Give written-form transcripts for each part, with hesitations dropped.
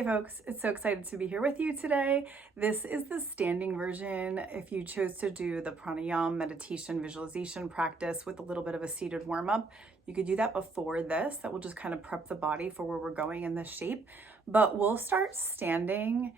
Hey folks, it's so excited to be here with you today. This is the standing version. If you chose to do the pranayama meditation visualization practice with a little bit of a seated warm-up, you could do that before this. That will just kind of prep the body for where we're going in this shape. But we'll start standing.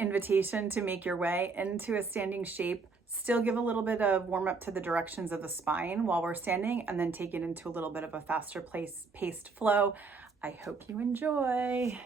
Invitation to make your way into a standing shape. Still give a little bit of warm-up to the directions of the spine while we're standing, and then take it into a little bit of a faster paced flow. I hope you enjoy.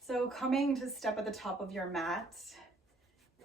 So coming to step at the top of your mat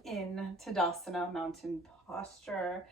in Tadasana, mountain posture,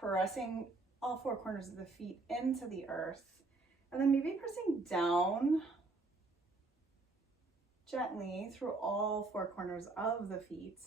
pressing all four corners of the feet into the earth, and then maybe pressing down gently through all four corners of the feet,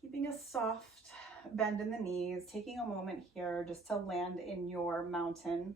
keeping a soft bend in the knees, taking a moment here just to land in your mountain.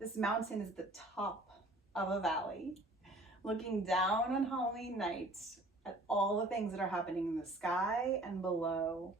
This mountain is the top of a valley, looking down on Halloween night at all the things that are happening in the sky and below.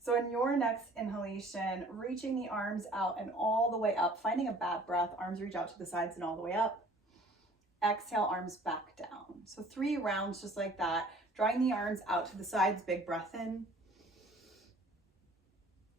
So in your next inhalation, reaching the arms out and all the way up, finding a bat breath, arms reach out to the sides and all the way up. Exhale, arms back down. So 3 rounds just like that, drawing the arms out to the sides, big breath in.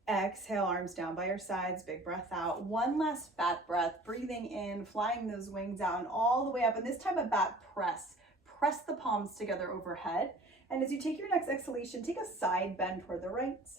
Exhale, arms down by your sides, big breath out. One last bat breath, breathing in, flying those wings out and all the way up. And this time a bat press. Press the palms together overhead. And as you take your next exhalation, take a side bend toward the right.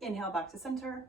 Inhale back to center.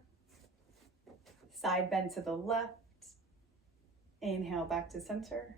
Side bend to the left. Inhale back to center.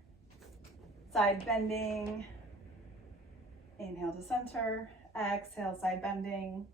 Side bending. Inhale to center. Exhale, side bending.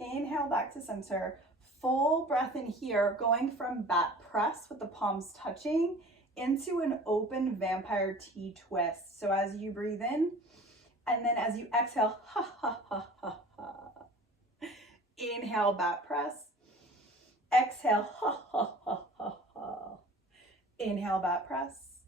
Inhale back to center. Full breath in here, going from bat press with the palms touching into an open vampire T twist. So as you breathe in, and then as you exhale, ha ha ha ha ha. Inhale, bat press. Exhale, ha ha ha ha ha. Inhale, bat press.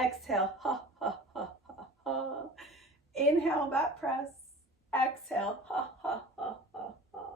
Exhale, ha ha ha ha ha. Inhale, bat press. Exhale, ha ha ha ha ha.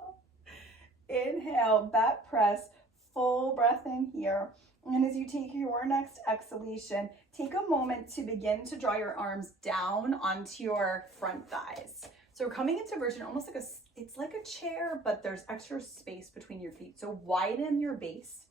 Inhale, bat press, full breath in here. And as you take your next exhalation, take a moment to begin to draw your arms down onto your front thighs. So we're coming into version almost like it's like a chair, but there's extra space between your feet. So widen your base,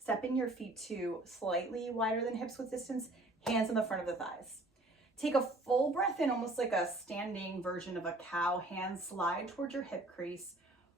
stepping your feet to slightly wider than hips width distance, hands on the front of the thighs. Take a full breath in, almost like a standing version of a cow. Hands slide towards your hip crease.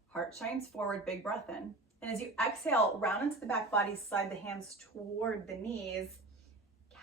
Heart shines forward, big breath in. And as you exhale, round into the back body, slide the hands toward the knees.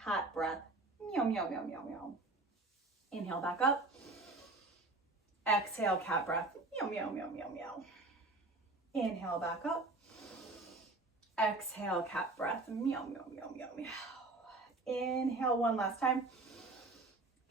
Cat breath. Meow, meow, meow, meow, meow. Inhale back up. Exhale, cat breath. Meow, meow, meow, meow, meow. Inhale back up. Exhale, cat breath. Meow, meow, meow, meow, meow. Inhale one last time.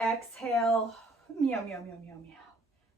Exhale, meow, meow, meow, meow, meow.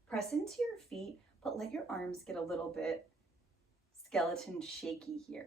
Press into your feet, but let your arms get a little bit skeleton shaky here.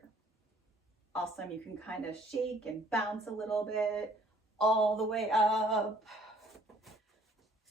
Awesome, you can kind of shake and bounce a little bit all the way up.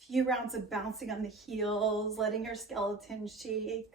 Few rounds of bouncing on the heels, letting your skeleton shake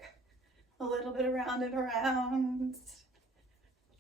a little bit around and around.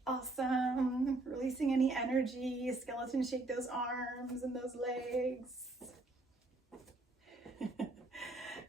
Awesome, releasing any energy, skeleton shake those arms and those legs.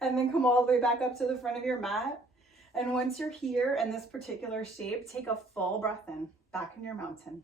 And then come all the way back up to the front of your mat. And once you're here in this particular shape, take a full breath in, back in your mountain.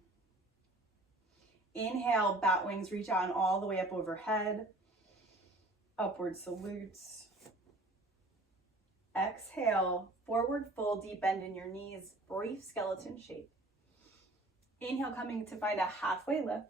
Inhale, bat wings reach out all the way up overhead. Upward salutes. Exhale, forward fold, deep bend in your knees, brief skeleton shape. Inhale, coming to find a halfway lift.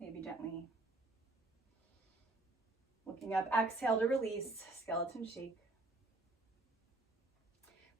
Maybe gently. Looking up, exhale to release, skeleton shake.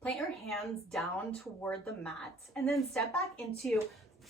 Plant your hands down toward the mat and then step back into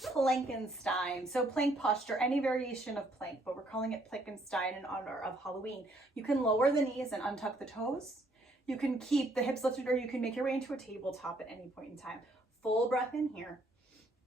Plankenstein. So plank posture, any variation of plank, but we're calling it Plankenstein in honor of Halloween. You can lower the knees and untuck the toes. You can keep the hips lifted, or you can make your way into a tabletop at any point in time. Full breath in here.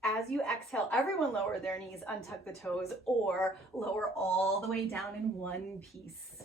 As you exhale, everyone lower their knees, untuck the toes, or lower all the way down in one piece.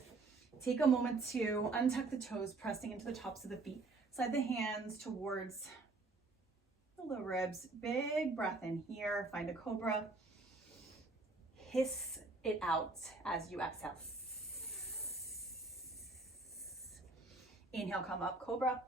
Take a moment to untuck the toes, pressing into the tops of the feet. Slide the hands towards the low ribs. Big breath in here. Find a cobra. hiss it out as you exhale. Inhale, come up, cobra.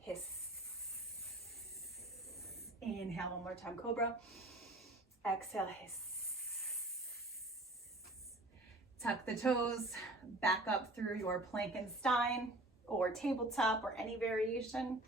Hiss. Inhale, one more time, cobra. Exhale, hiss. Tuck the toes, back up through your Plankenstein or tabletop or any variation.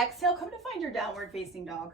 Exhale, come to find your downward facing dog.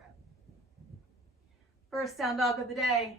First down dog of the day.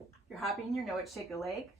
If you're happy and you know it, shake a leg.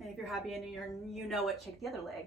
And if you're happy and you know it, shake the other leg.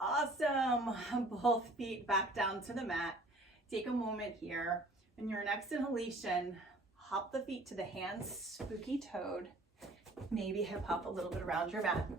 Awesome. Both feet back down to the mat. Take a moment here. In your next inhalation, hop the feet to the hands, spooky toed. Maybe hip hop a little bit around your mat.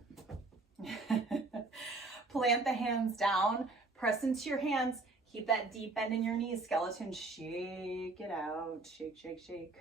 Plant the hands down, press into your hands. Keep that deep bend in your knees, skeleton. Shake it out. Shake, shake, shake.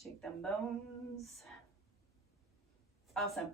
Shake them bones. Awesome.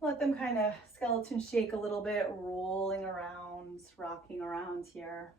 Let them kind of skeleton shake a little bit, rolling around, rocking around here.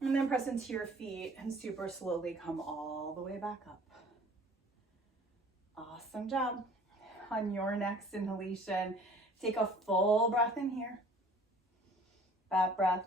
And then press into your feet and super slowly come all the way back up. Awesome job. On your next inhalation, take a full breath in here. Bat breath.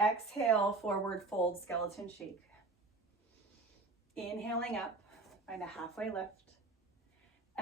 Exhale, forward fold, skeleton shake. Inhaling up, find a halfway lift.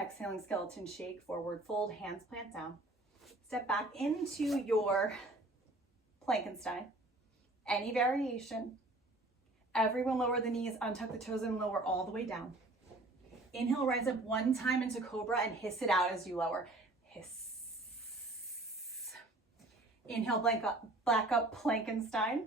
Exhaling, skeleton shake, forward fold, hands plant down. Step back into your Plankenstein. Any variation. Everyone lower the knees, untuck the toes and lower all the way down. Inhale, rise up one time into cobra and hiss it out as you lower. Hiss. Inhale, back up Plankenstein.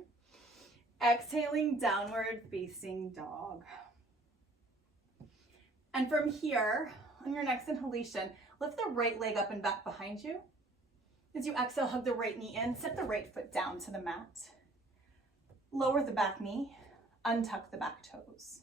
Exhaling, downward facing dog. And from here, on your next inhalation, lift the right leg up and back behind you. As you exhale, hug the right knee in, set the right foot down to the mat. Lower the back knee, untuck the back toes.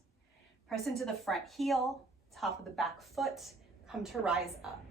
Press into the front heel, top of the back foot, come to rise up.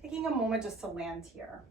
Taking a moment just to land here.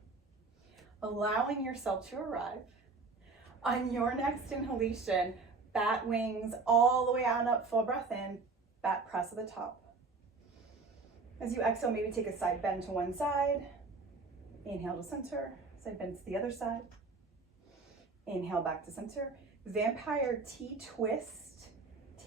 Allowing yourself to arrive. On your next inhalation, bat wings all the way on up, full breath in, bat press at the top. As you exhale, maybe take a side bend to one side. Inhale to center, side bend to the other side. Inhale back to center. Vampire T twist.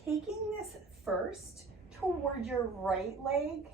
Taking this first toward your right leg.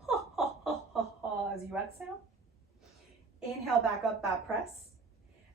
Ha, ha, ha, ha, ha, as you exhale. Inhale back up, bat press.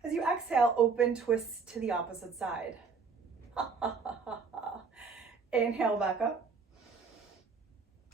As you exhale, open twist to the opposite side. Ha, ha, ha, ha, ha. Inhale back up.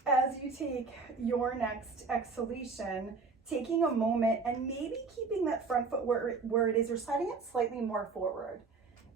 As you take your next exhalation, taking a moment and maybe keeping that front foot where it is, or sliding it slightly more forward.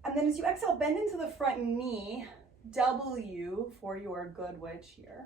And then as you exhale, bend into the front knee, W for your good wedge here.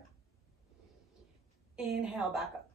Inhale back up.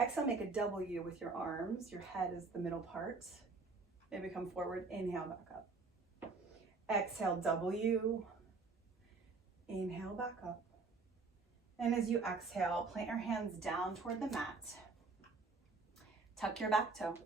Exhale, make a W with your arms. Your head is the middle part. Maybe come forward, inhale back up. Exhale, W. Inhale back up. And as you exhale, plant your hands down toward the mat. Tuck your back toe,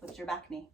lift your back knee.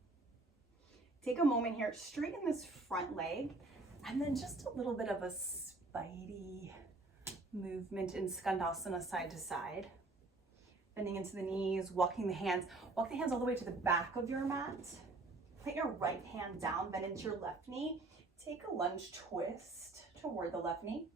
Take a moment here, straighten this front leg, and then just a little bit of a spidey movement in Skandasana side to side. Bending into the knees, walking the hands. Walk the hands all the way to the back of your mat. Plant your right hand down, bend into your left knee. Take a lunge twist toward the left knee.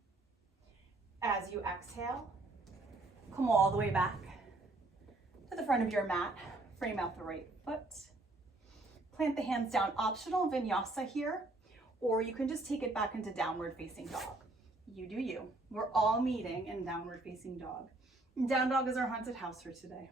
As you exhale, come all the way back to the front of your mat. Frame out the right foot. Plant the hands down. Optional vinyasa here, or you can just take it back into downward facing dog. You do you. We're all meeting in downward facing dog. And down dog is our haunted house for today.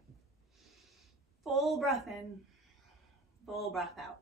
Full breath in, full breath out.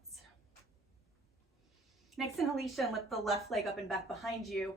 Next inhalation, lift the left leg up and back behind you.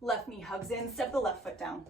Left knee hugs in, step the left foot down.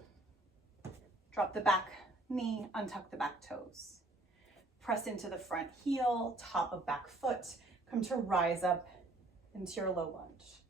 Drop the back knee, untuck the back toes. Press into the front heel, top of back foot. Come to rise up into your low lunge.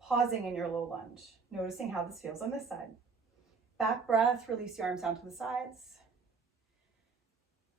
Pausing in your low lunge, noticing how this feels on this side. Back breath, release your arms down to the sides.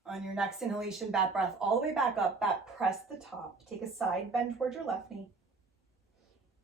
On your next inhalation, bat breath all the way back up, bat press the top. Take a side bend towards your left knee.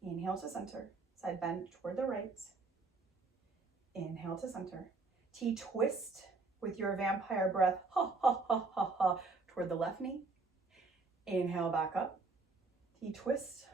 Inhale to center, side bend toward the right. Inhale to center. T-twist with your vampire breath, ha, ha, ha, ha, ha, toward the left knee. Inhale back up. T-twist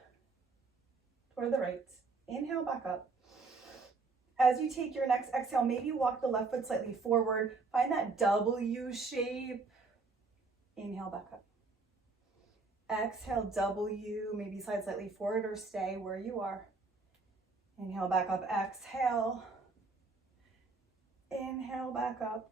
toward the right. Inhale back up. As you take your next exhale, maybe walk the left foot slightly forward. Find that W shape. Inhale back up. Exhale, W, maybe slide slightly forward or stay where you are. Inhale back up, exhale. Inhale back up.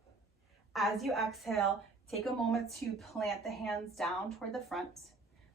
As you exhale, take a moment to plant the hands down toward the front.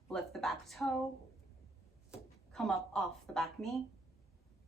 Lift the back toe. Come up off the back knee.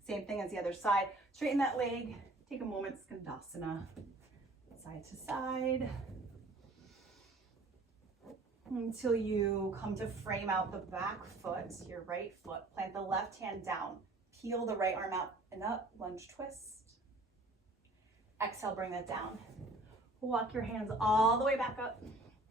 Same thing as the other side. Straighten that leg. Take a moment, Skandasana. Side to side. Until you come to frame out the back foot, your right foot. Plant the left hand down. Peel the right arm out and up. Lunge twist. Exhale, bring that down. Walk your hands all the way back up,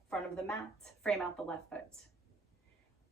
front of the mat. Frame out the left foot.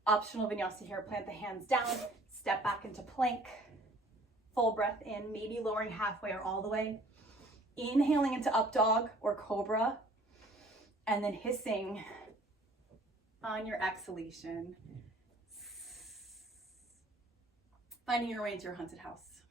Optional vinyasa here. Plant the hands down. Step back into plank. Full breath in, maybe lowering halfway or all the way. Inhaling into up dog or cobra. And then hissing on your exhalation. Finding your way into your haunted house.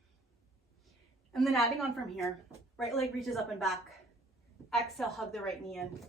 And then adding on from here, right leg reaches up and back. Exhale, hug the right knee in.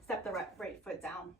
Step the right foot down.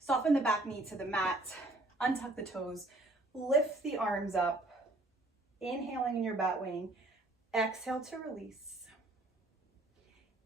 Soften the back knee to the mat. Untuck the toes. Lift the arms up. Inhaling in your bat wing. Exhale to release.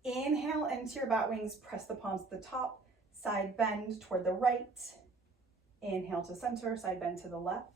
Inhale into your bat wings. Press the palms to the top. Side bend toward the right. Inhale to center. Side bend to the left.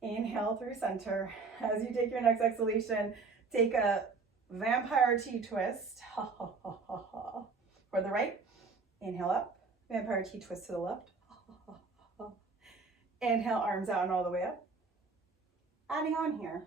Inhale through center. As you take your next exhalation, take a vampire T-twist. Ha, ha, ha, ha, ha. For the right. Inhale up. Vampire T-twist to the left. Ha, ha, ha, ha. Inhale, arms out and all the way up. Adding on here.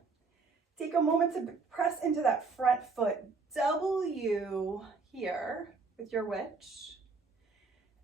Take a moment to press into that front foot. W here with your witch.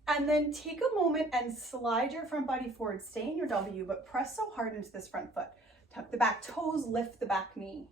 And then take a moment and slide your front body forward. Stay in your W, but press so hard into this front foot. Tuck the back toes, lift the back knee.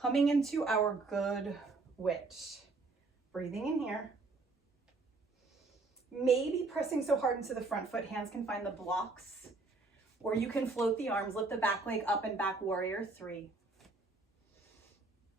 Coming into our good witch. Breathing in here. Maybe pressing so hard into the front foot, hands can find the blocks. Or you can float the arms, lift the back leg up and back, warrior 3.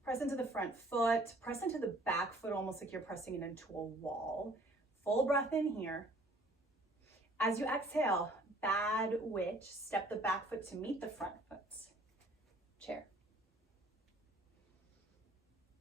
Press into the front foot, press into the back foot almost like you're pressing it into a wall. Full breath in here. As you exhale, bad witch, step the back foot to meet the front foot. Chair.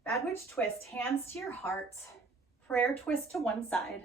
Bad witch twist, hands to your heart. Prayer twist to one side.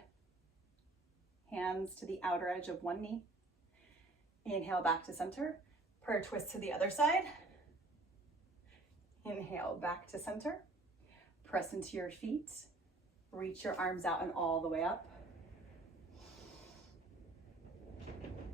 Hands to the outer edge of one knee. Inhale back to center. Prayer twist to the other side. Inhale back to center. Press into your feet. Reach your arms out and all the way up.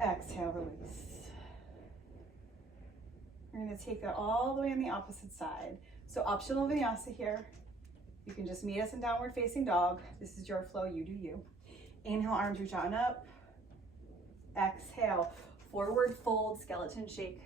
Exhale, release. We're going to take that all the way on the opposite side. So optional vinyasa here. You can just meet us in downward facing dog. This is your flow, you do you. Inhale, arms reach out and up. Exhale, forward fold, skeleton shake.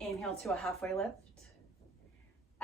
Inhale to a halfway lift.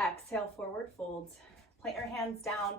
Exhale, forward fold. Plant your hands down,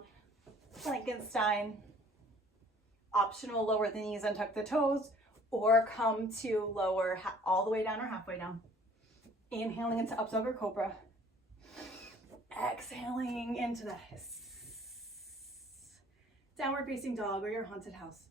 Frankenstein. Optional, lower the knees, untuck the toes, or come to lower all the way down or halfway down. Inhaling into up dog or cobra. Exhaling into the hiss. Downward facing dog or your haunted house.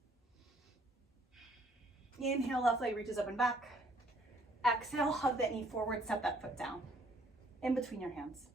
Inhale, left leg reaches up and back. Exhale, hug that knee forward, step that foot down. In between your hands.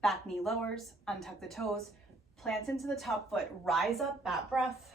Back knee lowers, untuck the toes, plant into the top foot, rise up, bat breath.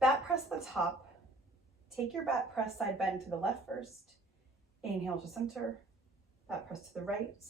Bat press the top. Take your bat press, side bend to the left first. Inhale to center. Bat press to the right.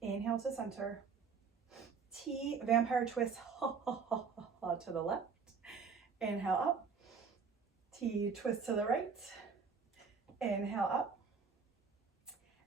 Inhale to center. T, vampire twist, ha, ha, ha, ha, ha, to the left. Inhale up. T, twist to the right. Inhale up.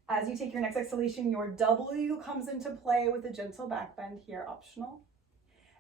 As you take your next exhalation, your W comes into play with a gentle back bend here, optional.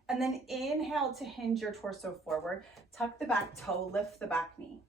And then inhale to hinge your torso forward. Tuck the back toe, lift the back knee.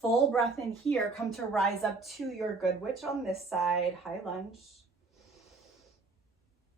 Full breath in here. Come to rise up to your good witch on this side. High lunge.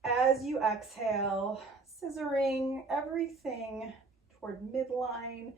As you exhale, scissoring everything toward midline,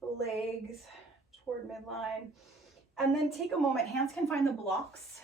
legs toward midline. And then take a moment, hands can find the blocks.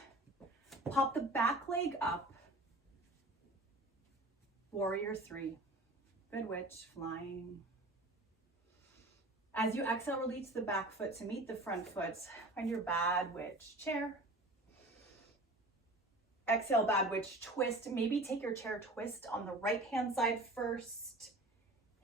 Pop the back leg up. Warrior 3. Good witch, flying. As you exhale, release the back foot to meet the front foot. Find your bad witch chair. Exhale, bad witch twist. Maybe take your chair twist on the right hand side first.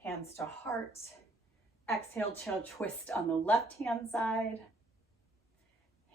Hands to heart. Exhale, chair twist on the left hand side.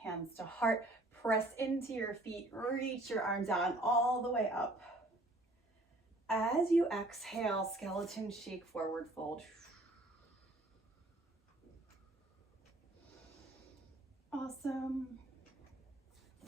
Hands to heart. Press into your feet. Reach your arms down all the way up. As you exhale, skeleton shake, forward fold. Awesome.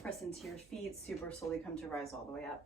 Press into your feet, super slowly come to rise all the way up.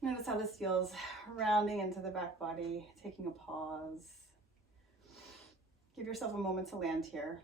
Notice how this feels, rounding into the back body, taking a pause. Give yourself a moment to land here.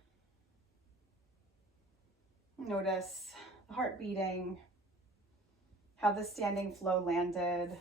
Notice the heart beating, how the standing flow landed,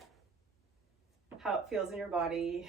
how it feels in your body.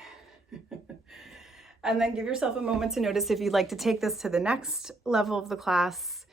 And then give yourself a moment to notice if you'd like to take this to the next level of the class.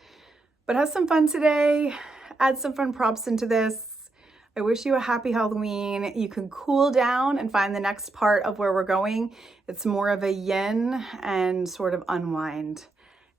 But have some fun today. Add some fun props into this. I wish you a happy Halloween. You can cool down and find the next part of where we're going. It's more of a yin and sort of unwind.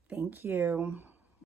Thank you.